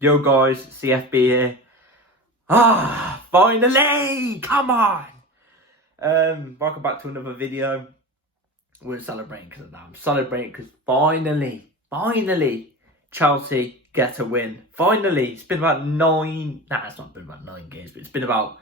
Yo guys, CFB here. Finally! Come on! Welcome back to another video. We're celebrating because of that. I'm celebrating because finally, Chelsea get a win. Finally! It's been about it's not been about 9 games, but it's been about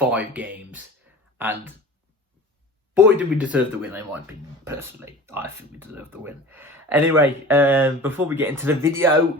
5 games. And boy, did we deserve the win, in my opinion, personally. I think we deserve the win. Anyway, before we get into the video,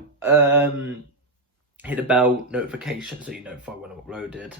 hit the bell notification so you notify when I'm uploaded.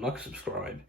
Like, subscribe,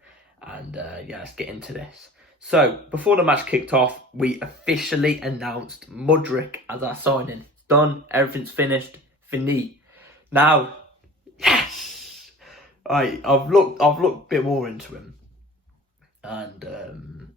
and yeah, let's get into this. So, before the match kicked off, we officially announced Mudryk as our signing. Done, everything's finished, fini. Now, yes! I've looked a bit more into him, and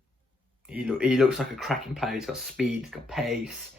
he looks like a cracking player. He's got speed, he's got pace,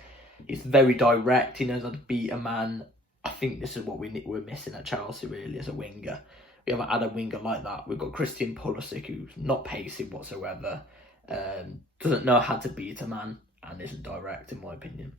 he's very direct, he knows how to beat a man. I think this is what we're missing at Chelsea, really, as a winger. We haven't had a winger like that. We've got Christian Pulisic, who's not pacey whatsoever, doesn't know how to beat a man, and isn't direct, in my opinion.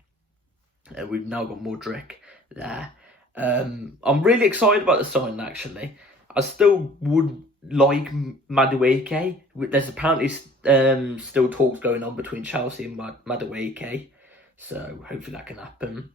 We've now got Mudryk there. I'm really excited about the signing, actually. I still would like Mudryk. There's apparently still talks going on between Chelsea and Mudryk, so hopefully that can happen.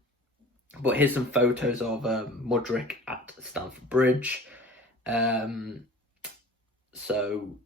But here's some photos of Mudryk at Stamford Bridge. So,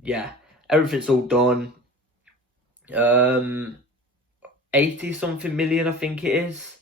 yeah, everything's all done. 80-something million, I think it is.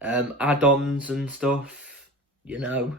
Add-ons and stuff, you know.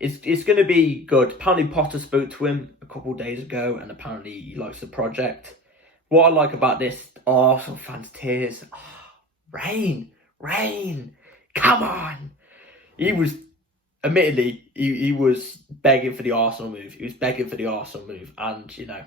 It's going to be good. Apparently Potter spoke to him a couple of days ago, and apparently he likes the project. What I like about this, some fans' tears. Rain, come on. He was, admittedly, he was begging for the Arsenal move. And, you know,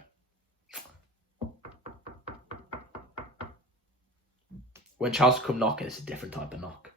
when Chelsea come knocking, it's a different type of knock.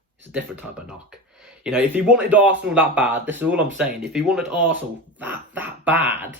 You know, if he wanted Arsenal that bad, this is all I'm saying. If he wanted Arsenal that bad,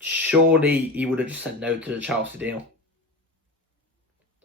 surely he would have just said no to the Chelsea deal.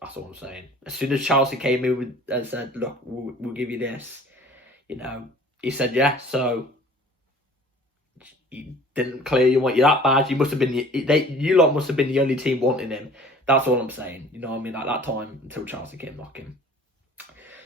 That's all I'm saying. As soon as Chelsea came in and said, look, we'll give you this, you know, he said yes. So he didn't clearly want you that bad. You lot must have been the only team wanting him. That's all I'm saying. You know what I mean? At that time, until Chelsea came knocking.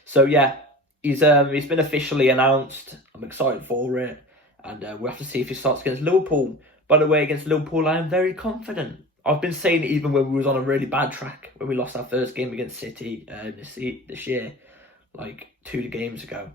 So yeah, he's been officially announced. I'm excited for it, and we'll have to see if he starts against Liverpool. By the way, against Liverpool, I am very confident. I've been saying it even when we was on a really bad track, when we lost our first game against City this year, like 2 games ago.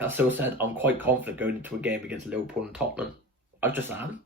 I still said I'm quite confident going into a game against Liverpool and Tottenham. I just am.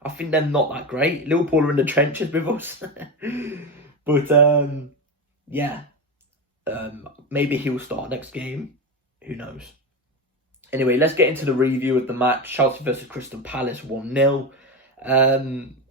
I think they're not that great. Liverpool are in the trenches with us. But, yeah. Maybe he'll start next game. Who knows? Anyway, let's get into the review of the match. Chelsea versus Crystal Palace 1-0. I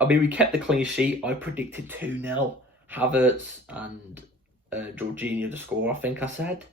mean, we kept the clean sheet. I predicted 2-0. Havertz and Jorginho to score, I think I said.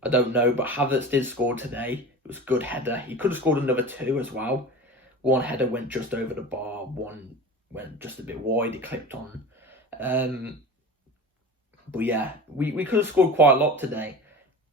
I don't know, but Havertz did score today. It was a good header. He could have scored another 2 as well. One header went just over the bar. One went just a bit wide. It clipped on. But yeah, we could have scored quite a lot today.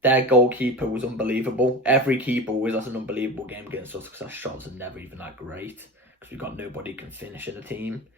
Their goalkeeper was unbelievable. Every keeper always has an unbelievable game against us because our shots are never even that great. Because we've got nobody who can finish in the team.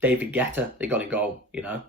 David Guetta, they got a goal, you know.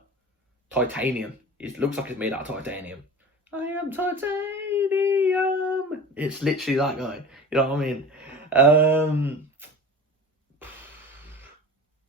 Titanium. It looks like he's made out of titanium. I am titanium. It's literally that guy. You know what I mean?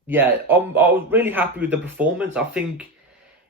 Yeah, I was really happy with the performance. I think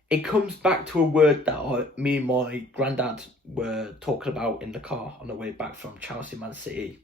it comes back to a word that me and my granddad were talking about in the car on the way back from Chelsea Man City.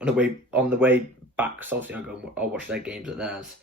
On the way back, so obviously I'll watch their games at theirs.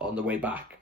On the way back,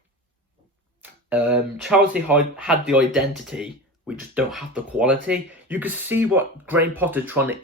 Chelsea had the identity. We just don't have the quality. You can see what Graham Potter's trying to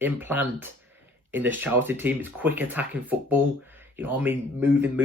implant in this Chelsea team. It's quick attacking football. You know what I mean? Moving.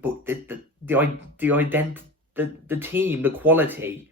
But the identity, the team, the quality,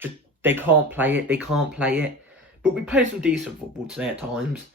just they can't play it. But we played some decent football today at times.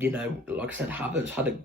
You know, like I said, Havertz had a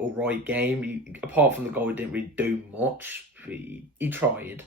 alright game. Apart from the goal, he didn't really do much. He tried.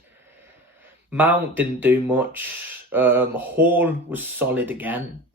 Mount didn't do much. Hall was solid again.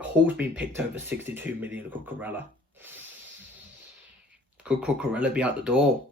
Hall's been picked over 62 million. Cucurella. Could Cucurella be out the door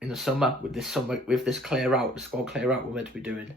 in the summer with this clear out, the squad clear out we're meant to be doing?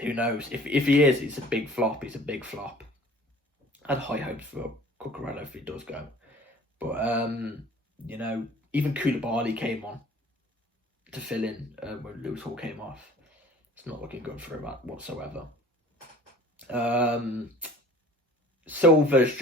Who knows? If he is, it's a big flop. It's a big flop. I had high hopes for Cucurella if he does go. But, even Koulibaly came on to fill in when Lewis Hall came off. It's not looking good for him whatsoever. Thiago Silva's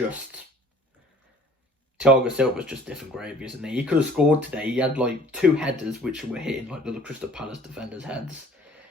just different gravy, isn't he? He could have scored today. He had like 2 headers which were hitting like the Crystal Palace defenders' heads.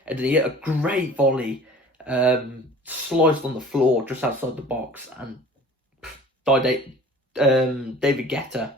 And then he hit a great volley, sliced on the floor just outside the box, and David Guetta,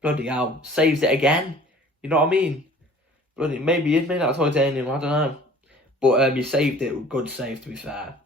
bloody hell, saves it again. You know what I mean? Bloody, maybe that's titanium, I don't know. But he saved it. Good save, to be fair.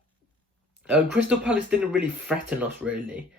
Crystal Palace didn't really threaten us, really.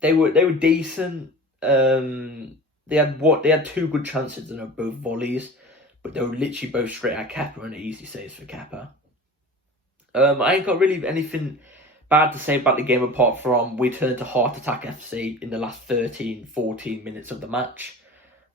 They were decent. They had 2 good chances and they were both volleys, but they were literally both straight at Kepa and easy saves for Kepa. I ain't got really anything bad to say about the game apart from we turned to Heart Attack FC in the last 13-14 minutes of the match.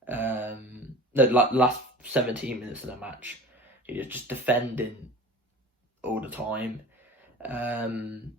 Last 17 minutes of the match. He was just defending all the time. And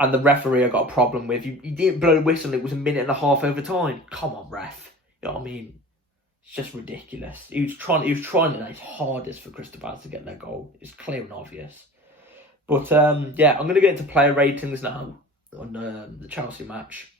the referee I got a problem with. He didn't blow the whistle. It was a minute and a half over time. Come on, ref. You know what I mean? It's just ridiculous. He was trying his hardest for Crystal Palace to get their goal. It's clear and obvious. But I'm going to get into player ratings now on the Chelsea match.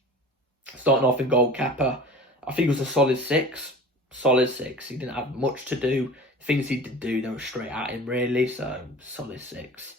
Starting off in goal, Kepa. I think it was a solid 6. Solid 6. He didn't have much to do. The things he did do, they were straight at him, really. So, solid 6.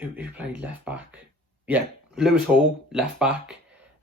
Who played left back? Yeah, Lewis Hall, left back.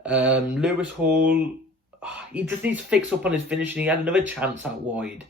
Lewis Hall, he just needs to fix up on his finishing. He had another chance out wide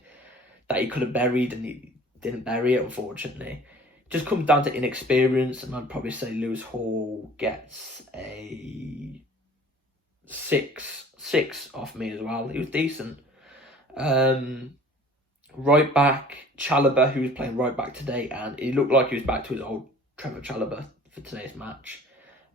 that he could have buried and he didn't bury it, unfortunately. It just comes down to inexperience, and I'd probably say Lewis Hall gets a 6 off me as well. He was decent. Right back, Chalobah, who was playing right back today, and he looked like he was back to his old Trevor Chalobah for today's match.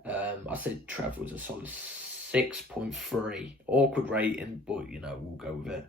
I said Trevor was a solid 6.3. Awkward rating, but we'll go with it.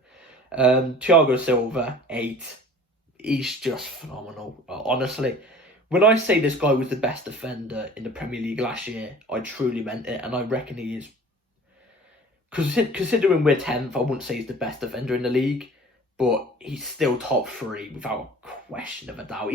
Thiago Silva, 8. He's just phenomenal. Honestly, when I say this guy was the best defender in the Premier League last year, I truly meant it, and I reckon he is. Considering we're 10th, I wouldn't say he's the best defender in the league, but he's still top 3 without a question of a doubt.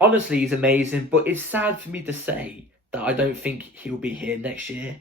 Honestly, he's amazing, but it's sad for me to say that I don't think he'll be here next year.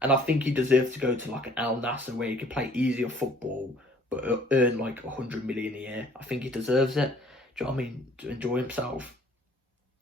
And I think he deserves to go to like an Al Nassr where he could play easier football but earn like 100 million a year. I think he deserves it. Do you know what I mean? To enjoy himself.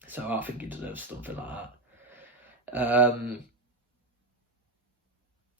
So I think he deserves something like that.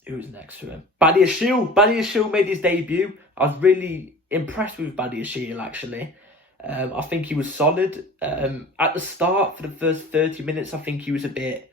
Who's next to him? Badiashile made his debut. I was really impressed with Badiashile, actually. I think he was solid. At the start, for the first 30 minutes, I think he was a bit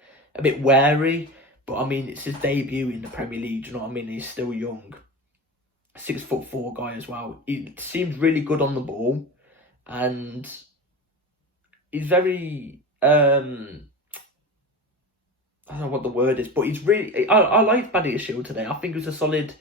wary. But I mean, it's his debut in the Premier League. Do you know what I mean? He's still young. 6'4" guy as well. He seemed really good on the ball, and he's very I don't know what the word is, but he's really. I liked Badiashile today. I think it was a solid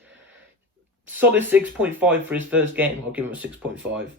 6.5 for his first game. I'll give him a 6.5.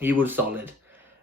He was solid.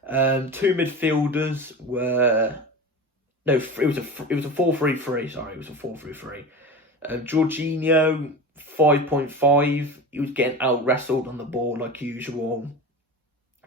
2 midfielders were. No, it was a 4-3-3. Sorry, it was a 4-3-3. Jorginho, 5.5. He was getting out wrestled on the ball like usual.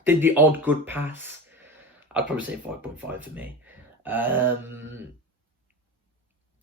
Did the odd good pass. I'd probably say 5.5 for me.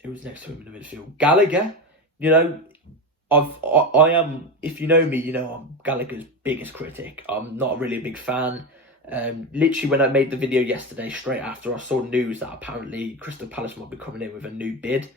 Who was next to him in the midfield? Gallagher. I am. If you know me, I'm Gallagher's biggest critic. I'm not really a big fan. Literally, when I made the video yesterday, straight after, I saw news that apparently Crystal Palace might be coming in with a new bid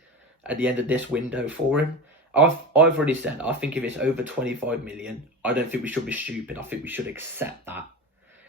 at the end of this window for him. I've already said I think if it's over 25 million, I don't think we should be stupid. I think we should accept that,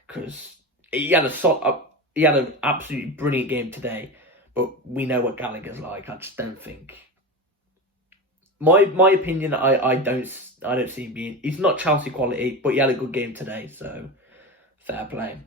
because he had an absolutely brilliant game today. But we know what Gallagher's like. I just don't think my opinion, I don't see him being. He's not Chelsea quality, but he had a good game today, so fair play.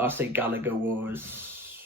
I say Gallagher was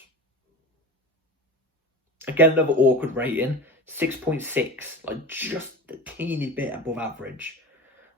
again another awkward rating, 6.6, like just a teeny bit above average.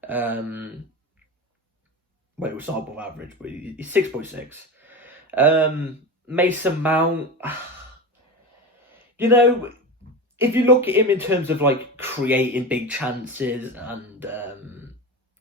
Well, it was not above average, but he's 6.6. Mason Mount, you know, if you look at him in terms of like creating big chances and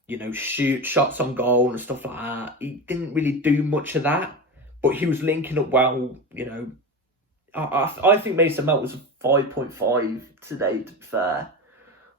you know, shots on goal and stuff like that, he didn't really do much of that, but he was linking up well. You know, I think Mason Mount was a 5.5 today, to be fair.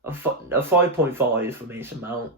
A 5.5 for Mason Mount.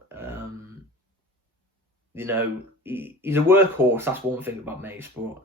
You know, he's a workhorse, that's one thing about Mace, but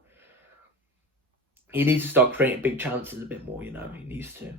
he needs to start creating big chances a bit more, you know, he needs to.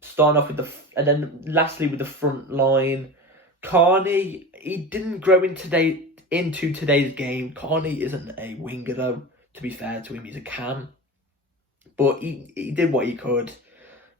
Starting off with and then lastly with the front line, Carney, he didn't grow into today's game. Carney isn't a winger though, to be fair to him, he's a cam. But he did what he could.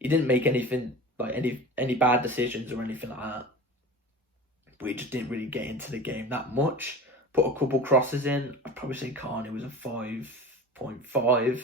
He didn't make anything, like any bad decisions or anything like that. But he just didn't really get into the game that much. Put a couple crosses in. I'd probably say Carney was a 5.5.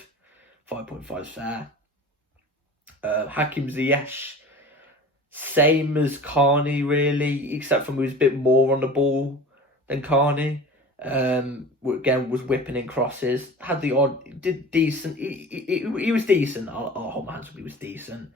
5.5 is fair. Hakim Ziyech, same as Carney really, except for he was a bit more on the ball than Carney. Again, was whipping in crosses. Had the odd, did decent. He was decent. I'll hold my hands up. He was decent.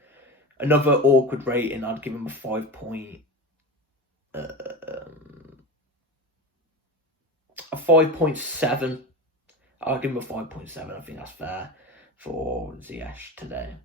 Another awkward rating. I'd give him a 5.7. I'll give him a 5.7. I think that's fair for Ziyech today.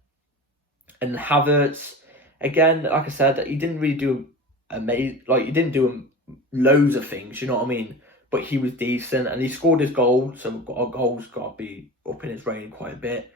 And Havertz, again, like I said, he didn't really do he didn't do loads of things, you know what I mean? But he was decent, and he scored his goal, so our goals got to be up in his rating quite a bit.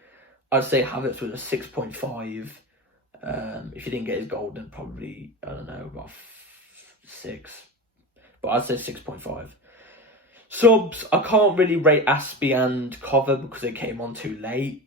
I'd say Havertz was a 6.5. If he didn't get his goal, then probably, I don't know, about 6. But I'd say 6.5. Subs, I can't really rate Aspie and Cover because they came on too late.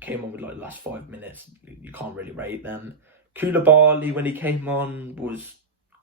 Came on with like the last 5 minutes. You can't really rate them. Koulibaly, when he came on, was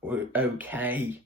okay.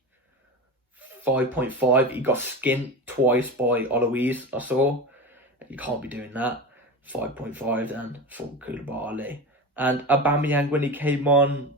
5.5. He got skint twice by Alois, I saw. You can't be doing that. 5.5 then for Koulibaly. And Aubameyang, when he came on,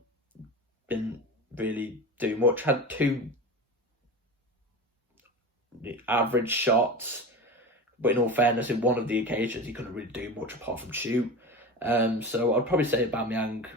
didn't really do much. Had 2 average shots. But in all fairness, in one of the occasions, he couldn't really do much apart from shoot. So I'd probably say Aubameyang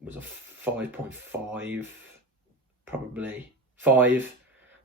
was a 5.5, probably 5.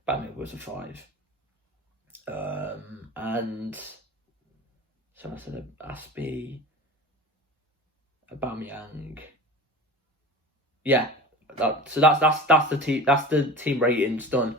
Aubameyang was a 5. And so I said Aspie, Aubameyang. Yeah, that's the team ratings done.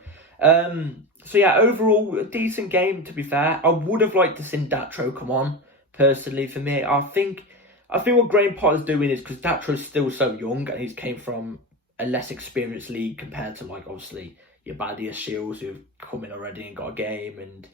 So yeah, overall, a decent game, to be fair. I would have liked to see Datro come on, personally, for me. I think what Graham Potter's doing is, because Datro's still so young, and he's came from a less experienced league compared to, like, obviously, your Badia Shields, who've come in already and got a game, and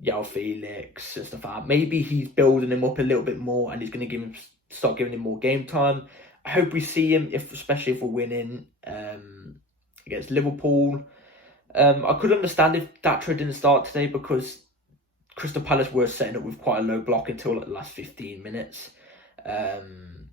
Yao Felix and stuff like that. Maybe he's building him up a little bit more, and he's going to start giving him more game time. I hope we see him, especially if we're winning against Liverpool. I could understand if Datro didn't start today, because Crystal Palace were setting up with quite a low block until like the last 15 minutes. And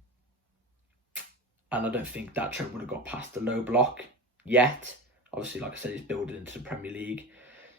I don't think Datro would have got past the low block yet. Obviously, like I said, he's building into the Premier League.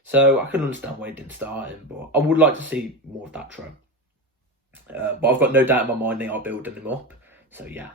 So I can understand why he didn't start him, but I would like to see more of Datro. But I've got no doubt in my mind they are building him up. So yeah,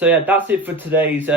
that's it for today's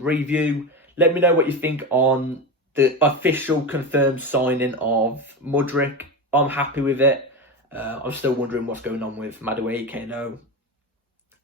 review. Let me know what you think on the official confirmed signing of Mudryk. I'm happy with it. I'm still wondering what's going on with Mudryk. And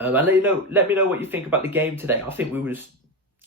let me know what you think about the game today. I think we was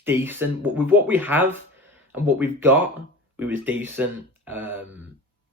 decent with what we have and what we've got. We was decent.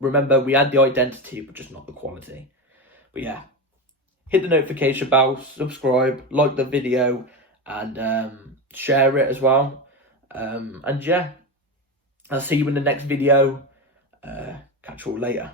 Remember, we had the identity, but just not the quality. But yeah, hit the notification bell, subscribe, like the video, and share it as well. And yeah, I'll see you in the next video. Catch you all later.